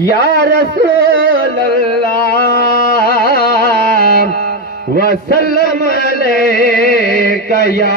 या रसूल अल्लाह वसल्लम अलैका या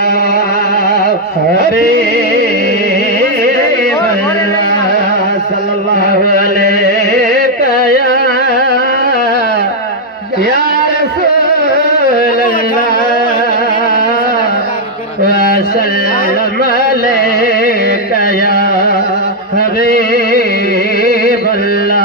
हबीब अल्लाह सल्लल्लाहु अलैका या रसूल अल्लाह वसल्लम अलैका या हबीब अल्लाह।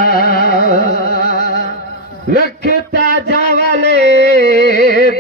रखता जावले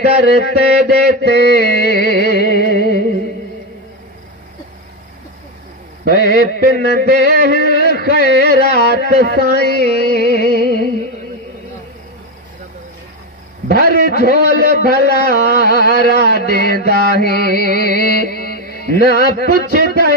दरते देते पिन दे खैरात साईं भर झोल भलारा देंदा है ना पुछदा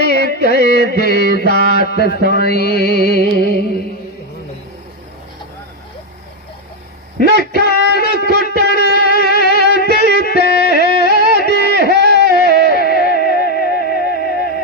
कहीं दे जात साईं न कान कुटण दीते दी है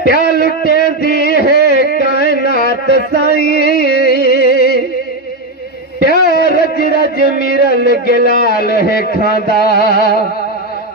प्याल ते दी है कायनात साईं प्यार रज रज मिरल गिलाल है खादा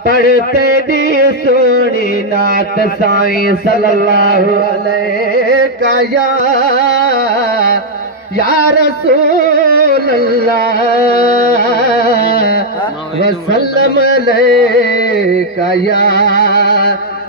पढ़ते दी सोनी नात साईं सल्लल्लाहु अलैका या रसूल अल्लाह वसल्लम अलैका या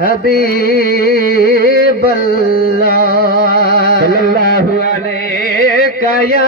हबीब अल्लाह सल्लल्लाहु अलैका या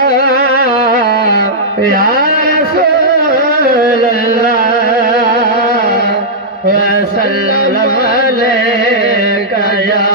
रसूल अल्लाह वसल्लम अलैका या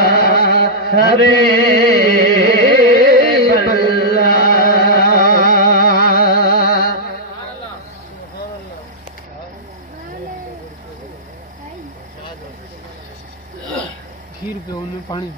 हबीब अल्लाह। खीर पे उनमें पानी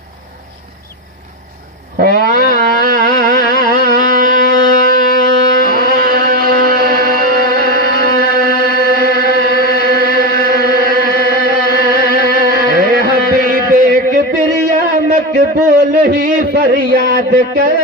मकबूल ही फरियाद कर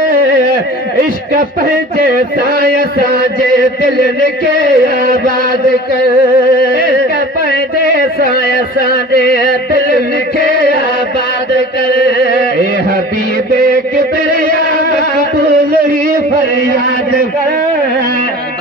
इश्क पहचे साया साजे दिल के आबाद कर इश्क पहचे साया साजे दिल के आबाद कर ए हबीबे किबरिया मकबूल ही फरियाद कर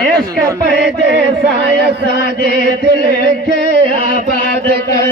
इश्क पहचे साया साजे दिल के आबाद कर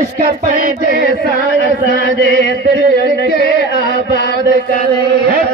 इश्क पहचे साया साजे दिल के आबाद कर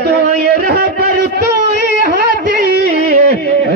तू ये रहबर तू ये हादी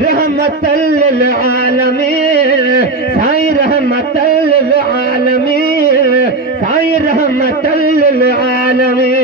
रहमतल लिल आलमीन साईं रहमतल लिल आलमीन साईं रहमतल लिल आलमीन।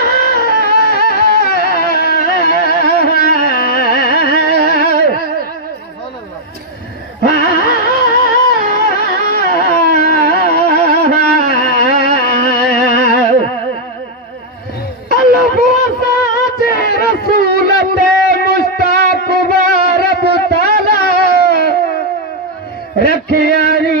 रखियारी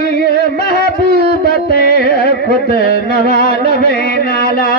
महबूब ते खुद नवा नवे नाला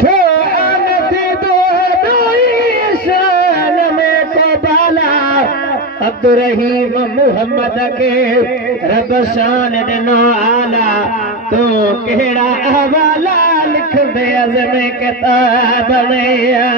तो अनथी दो शान में को बाला अब्दुर्रहीम मुहम्मद के रब शान दिनो आला तो केड़ा हवाला लिख दे अज़मे किताब नैया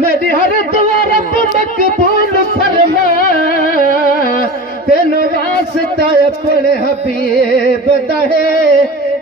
मेरी हर दुआ रब मकबूल फरमा तेन वास्ता अपने हबीब दहे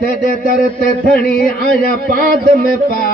तेरे दर ते धनी आया पाद में पा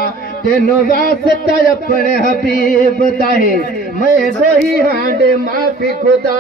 तेन वास्ता अपने हबीब दहे मैं वही हांडे माफी खुदा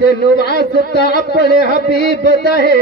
तेन वास्ता अपने हबीब दहे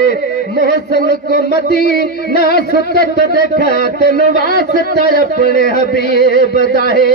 मोहसन को मदीना सुतत देखा तेन वास्ता अपने हबीब दहे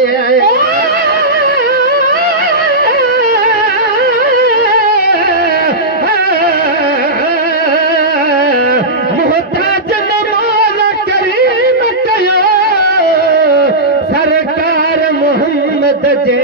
सरकार मोहम्मद जे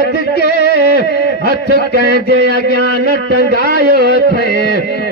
सदके हथ कंहिंजे अॻियां न टंगायो थे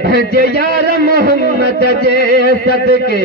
पंहिंजे यार मोहम्मद जे सदके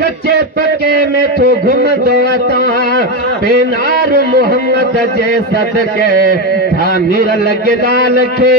कचे पके में तो घुमंदो अतां बेनार मोहम्मद जे सदके थामीर लॻदाल खे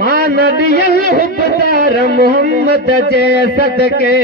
मान ॾियल हुबदार मोहम्मद जे सदके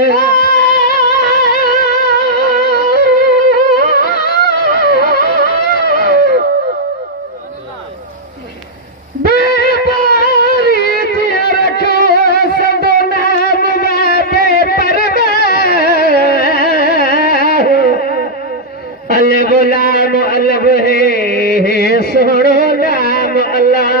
गुलाम अलग है सोनो नाम अल्लाह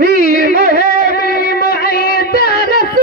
मीम है मीम दरस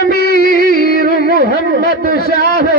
अमीर मोहम्मद शाह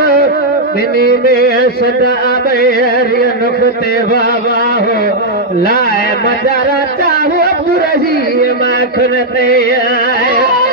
दिनी में सदा बैरिय नुक्ते बाबा हो लाए मदरा चाहो पुरही माखन ते आए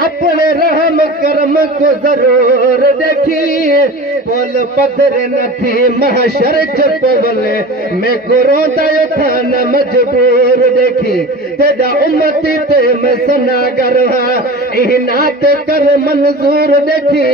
अपने रहम करम को जरूर देखिए बोल पदर न थी महशर चपले मैं गुरों दायो था न मजबूर देखी तेरा उम्मती ते मैं सनागर हाँ इनात कर मंजूर देखी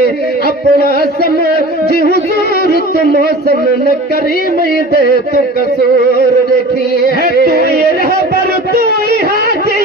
अपना समझ हुजूर तुम मौसम न करी मैं दे तू कसूर देखी है तू ये रहबर तू ही हाथी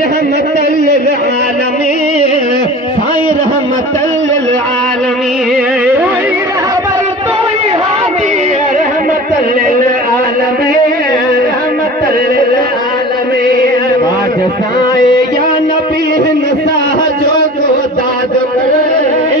रहमतल लिल आलमीन साईं रहमतल लिल आलमीन रहबर तू ही हाथी रहमतल लिल आलमीन रहमतल लिल आलमीन आज साईं या नबी नसाह जो दाद कर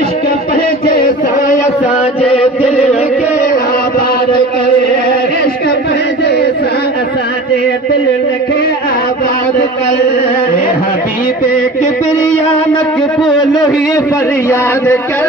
इश्क पहचे साया साजे दिल के आबाद कर इश्क पहचे साजे दिल के आबाद कर हबीबे किबरिया मकबूल ही फरियाद कर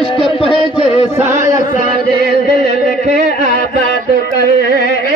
इश्क पहचे साया साजे दिल के आबाद कर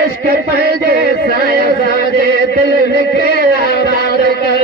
इश्क पहचे साया साजे दिल के आबाद कर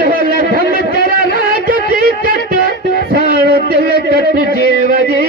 ढोल धम चरा राज की कट साण दिल कट जीवजी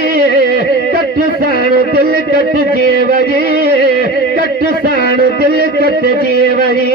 कट साण दिल कट जीवजी कट साण दिल कट जीवजी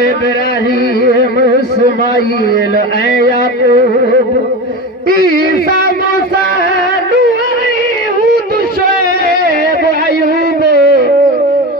इब्राहीम इस्माईल ऐं याकूब ईसा मूसा नूह हूद शुएब अयूब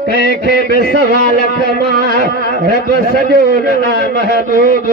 कंहिंखे बि सवाल मां रब सॼो न महबूब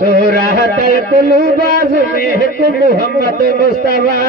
सूरतल कुलूबाज़ में हिकु मुहम्मद मुस्तफा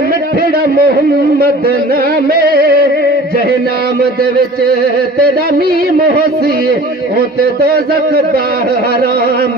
मिठड़ा मोहम्मद नामे जह नाम दे विच तेरा मीम होसी ओ ते दोज़ख बाह हराम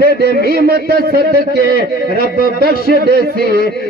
तेरे मीम ते सदके रब बख्श देसी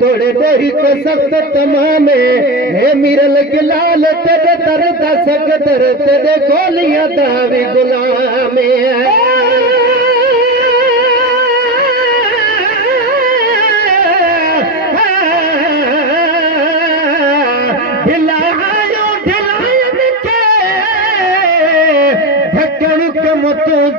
तोड़े दोही ते सख्त तमाम हे मिरल गिलाल तेरे दर दा सकदर तेरे गोलियां दा भी गुलाम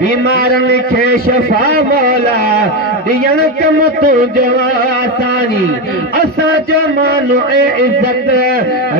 बीमारन खे शफा मौला दियण कम तुंहिंजो आसानी असांजो मान ऐं इज़त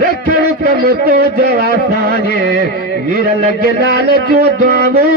रखण कम तुंहिंजो आसानी वीर लॻलाल जूं दुआऊं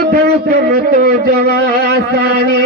ॿुधण कम तुंहिंजो आसानी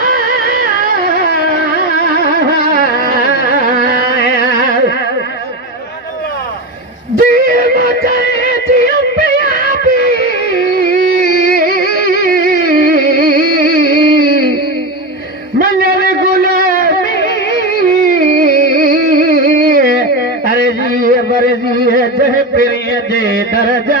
वर्जी जह पिरीअ जे दरजा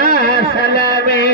सलामी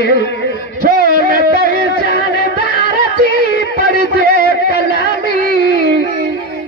छो न कई जानदार जी पढ़जे कलामी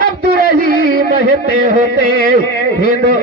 अब्दुल हिते होते हिंदो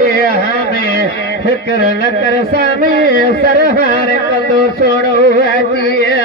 जे हमें फिक्र न कर सामे सरहार कंदो सोड़ो अजिया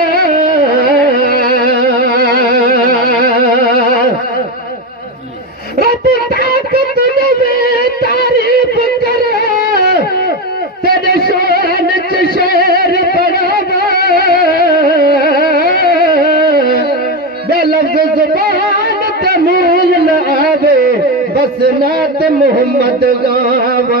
नात मोहम्मद गावा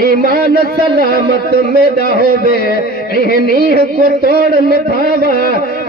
ईमान सलामत मेरा होवे नीह को तोड़ निभावा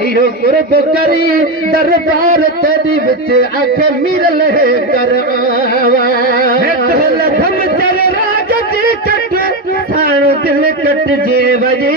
इहो कुर्ब करी दरबार तेरी विच आखे मिरल कर आवा लखम चल राज जी कट साणो दिल कट जे वजे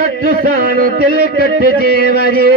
कट साणो दिल कट जे वजे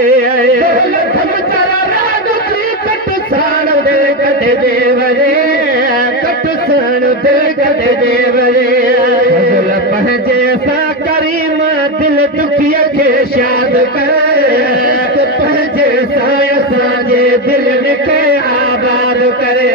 लखम चल राज जी कट साणो दिल कट जे वजे कट साणो दिल कट जे वजे पंहिंजे सा करीम दिल दुखिया के शाद कर पंहिंजे सा असांजे दिल खे आबाद करे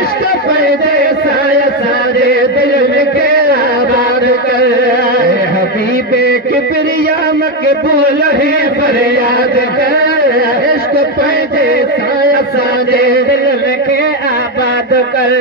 इश्क पंहिंजे सा असांजे दिल खे आबाद करे हबीबे किबरिया मक़बूल है फरियाद कर इश्क पंहिंजे सा असांजे दिल खे आबाद कर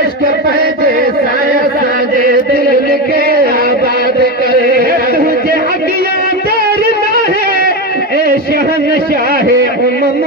इश्क पंहिंजे सा असांजे दिल खे आबाद करे तुझे अगिया देर न है ए शहनशाह उमम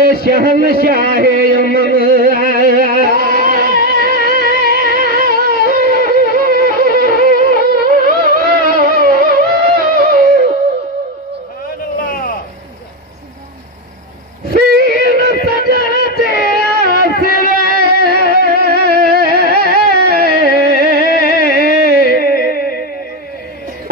ए शहनशाह उमम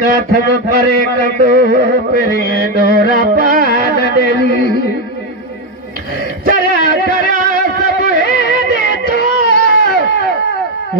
कथम परे कदो पिरे डोरा पान डेली चरा करा सब दे तो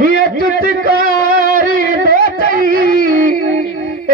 ये चुटकारी बेचई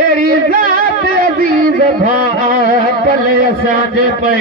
एड़ी जात अजीज भा पले असांजे पे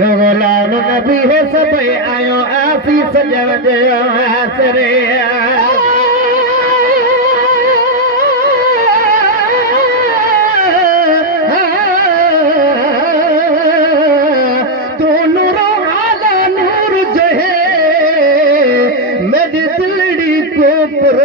यो गुलाम नबी है सब आयो आसी सजन जे आसरे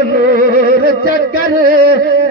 नूर चक्कर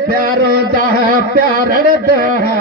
प्यारों दहा प्यार दहा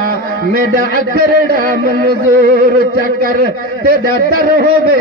मेरा अकरड़ा मंजूर चक्कर तेरा दर होवे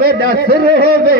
मेरा सिर होवे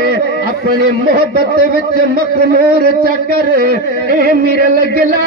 अपनी मोहब्बत विच मखमूर चक्कर ए मेरा लगला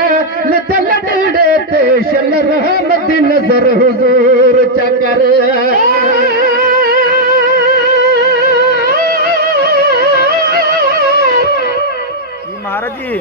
लत लड़े ते शन रहमत नजर हुजूर चक्कर महाराज जी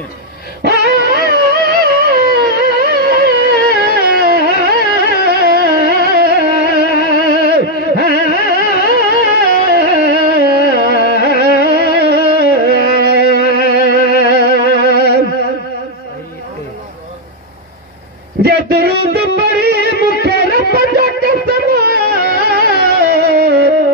जे दरूद पढ़ी मुखे रब जा कसम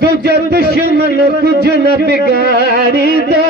तुझे दुश्मन कुछ न बिगाड़ी दो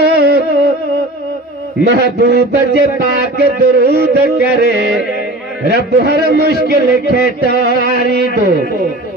महबूब जे पाक दरूद करे रब हर मुश्किल खे टारी दो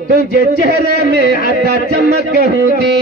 तुझे चेहरे में आता चमक हूंदी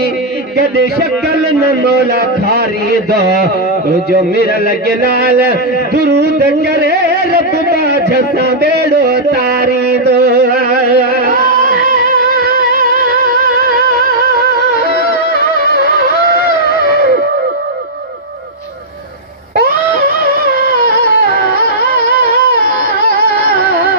कदे शक्ल न मौला खारी दो तुझो मेरा लगे लाल दरूद करे रब बाझ सां बेड़ो तारी दो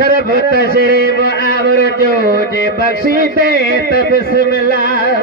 शरफ तशरीफ आवर जो जे बख्शी दे त बिस्मिल्लाह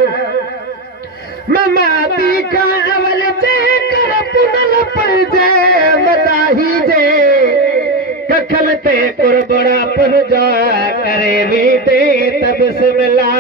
ममाती का अवल जे कर पुनल पड़जे मदाही जे कखल ते कुर्बड़ा पन जा करे भी दे त बिस्मिल्लाह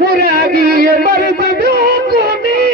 मुरागी मर्द जो कोनी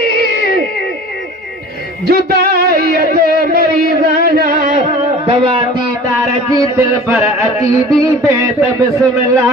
जुदाई जो मरीजाना दवा दीदार जी दिल पर अची दी दे त बिस्मिल्लाह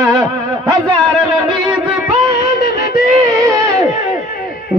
हजार नबीद बान दे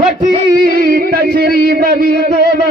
वठी तशरीफ भी दोवा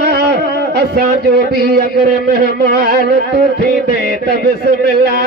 असा जो भी अगर मेहमान तू थी दे त बिस्मिल्लाह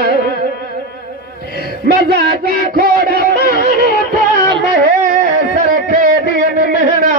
मजाकी खोड़ मानो था महेसर के दिन महना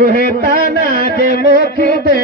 उहे ताना जे मोखी दे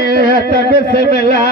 त बिस्मिल्लाह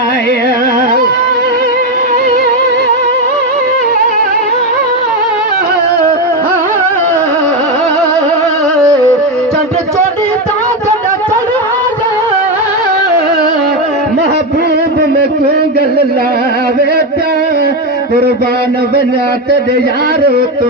महबूब में क्यों गल लावे कुर्बान बना तेरे यारो तो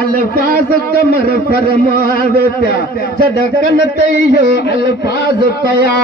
अल्फाज कमर फरमावे प्या जडकन ते यो अल्फाज पया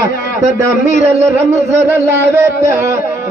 तदा मीरल रमज़र लावे प्या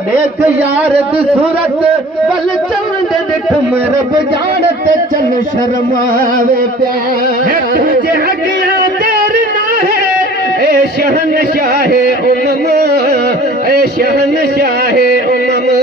देख यार दी सूरत बल चंद दिख रब जानत चन शर्मावे प्या तुझे अगिया देर ना है ए शहनशाह उम्म ए शहनशाह उम्म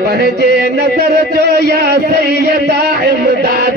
पहजे नजर जो या सैयदा इमदाद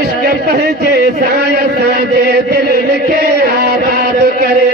इश्क पहजे साया साजे दिल के आबाद करे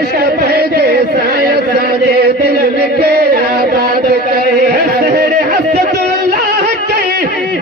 इश्क पहजे साया साजे दिल के आबाद करे सहर हसदुल्लाह के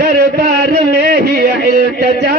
दरबार में ही इल्तिजा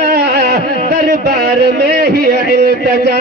दरबार में ही इल्तिजा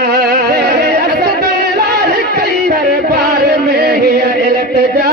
दरबार में ही इल्तिजा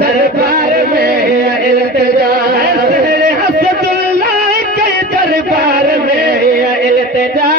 दरबार में इल्तिजा हसदुल्लाह के दरबार में इल्तिजा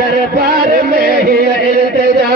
दरबार में इल्तिजा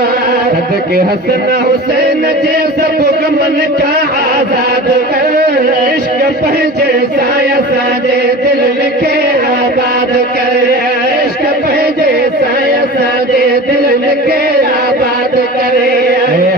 सदके हसन हुसैन जे सब गमन का आजाद कर इश्क पहजे साया साजे दिल के आबाद कर इश्क पहजे साया साजे दिल के आबाद करे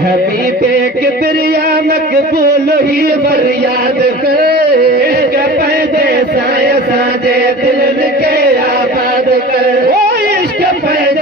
हबीबे किबरिया मकबूल ही फरियाद कर इश्क पहजे साया साजे दिल के आबाद कर ओ इश्क पहजे